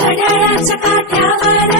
घड्याळाच्या काट्यावर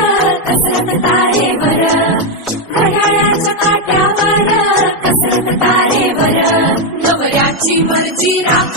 कसरत तारेवर, घड्याळाच्या काट्यावर कसरत तारेवर, नवऱ्याची मर्जी राख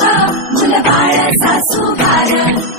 मुलबाळ सासूबार,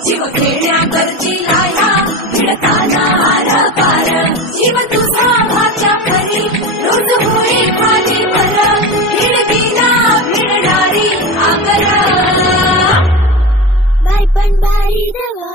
जीव खेळण्याकरची लाया भिडताना आर पार, जीव तुझा भाच्या परी रोज होळी खाली पर, भिडकीला भिडणारी आकर. बाई पण भारी रवा,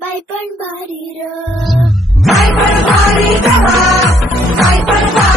बाई पण भारी र, बाई पण भारी रवा, बाई पण भारी